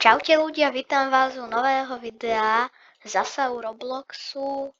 Čaute ľudia, vítam vás u nového videa zasa u Robloxu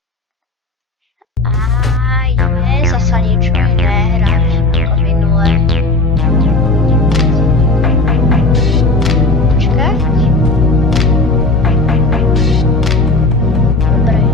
a ideme zasa niečo iné hrať ako minule. Počkať. Dobre.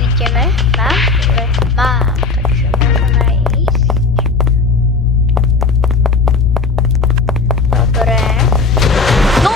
Ideme na? Dobre, mám, takže môžeme ísť. Dobre. No!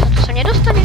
To sa nedostane.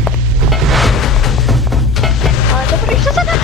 Ale dobre, že sa dá.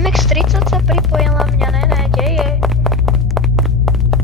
Max30 sa pripojil na mňa, ne, kde je?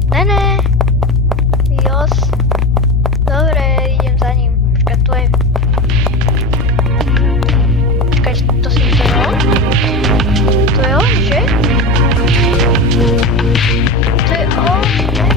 Ne. Jos. Dobre, idem za ním. Počkaj, to je... Počkaj, to si to je on? To je on, že? To je on, ne?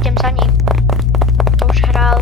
Idem za ním. To už hral.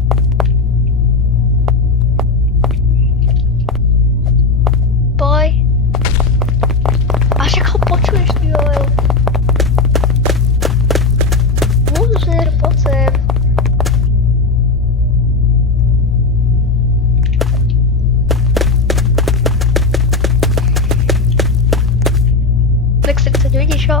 Max30, vidíš ho?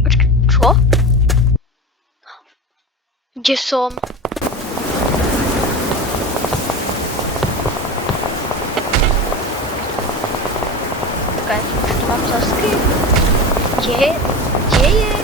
Počkej, čo? Kde som? Počkaj, už tu mám za screen. Kde je? Kde je?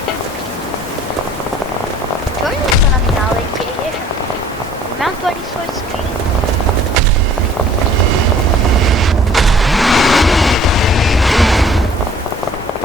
Čo je to na finále? Kde je? Nemám tu ani svoj screen.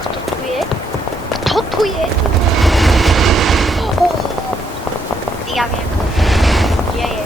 Kto tu je? Kto tu je? Oh, ja viem. Kde je?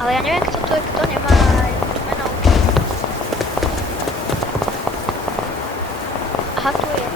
Ale ja neviem, kto tu je, kto nemá meno. Aha, tu je.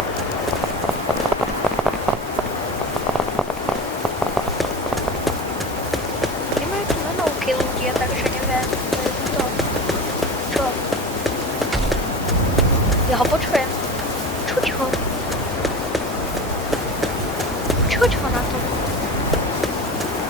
Nemajú tu menovky ľudia, takže neviem, kto je to. Čo? Ja ho počujem. Čuť ho. Čuť ho na tom.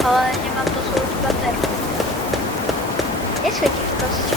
Ale nemám to svoju baterku. Nesvietiš proste.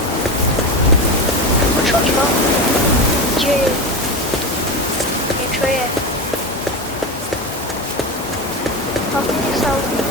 Počuť ho. Kde je? Niečo je. Hlavne nech sa uvidí.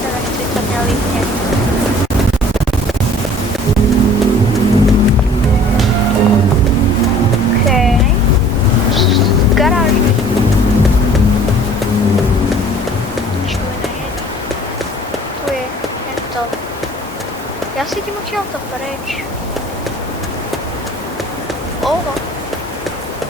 Teda nechci sa mňa lípne. Okej. Z garáže. Čo je na jedný? Tu je tento. Ja si idem odtiaľto preč. Oho.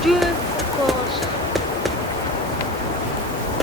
Ty kokos.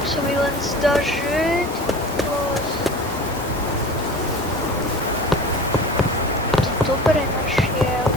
Sa mi len zdá, že kokos. To dobre našiel.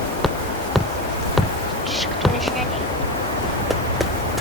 Čiže tu nič není.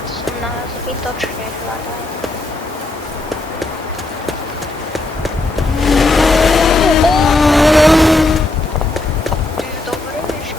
Som nás zbytočne hľadal.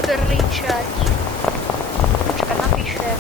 Kričať. Počkaj, napíšem.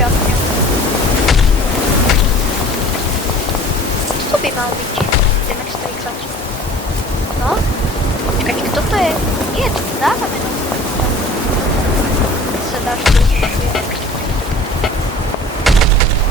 Ja to neviem. Co to by mal byť? Ideme strikať. No? Počkaj, kto to je? Nie, to tu dávame no. Se dáš bližšie.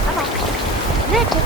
Áno. Ne, to...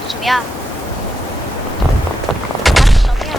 To som ja. To som ja.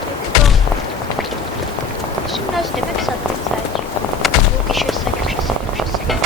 To je kto? Musím nás ideme sa 30. 6, 7, 6, 7, 6, 7, 6, 7, 6, 7.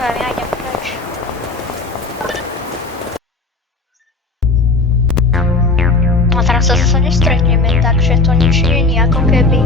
Ja idem preč. A teraz sa zase nestretneme, takže to nič nie je ako keby.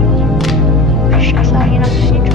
Ešte sa ani na to nič.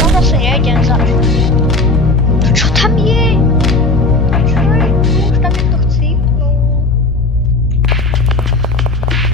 No zase nejdem začať. Čo tam je? Čo je? Už tam niekto chcípnul.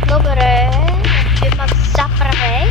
Dobre, budem mať za prvé.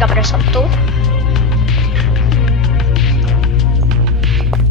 Dobre, som tu.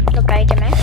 Dobre, ideme.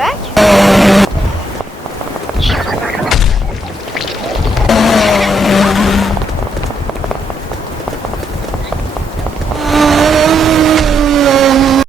počkať?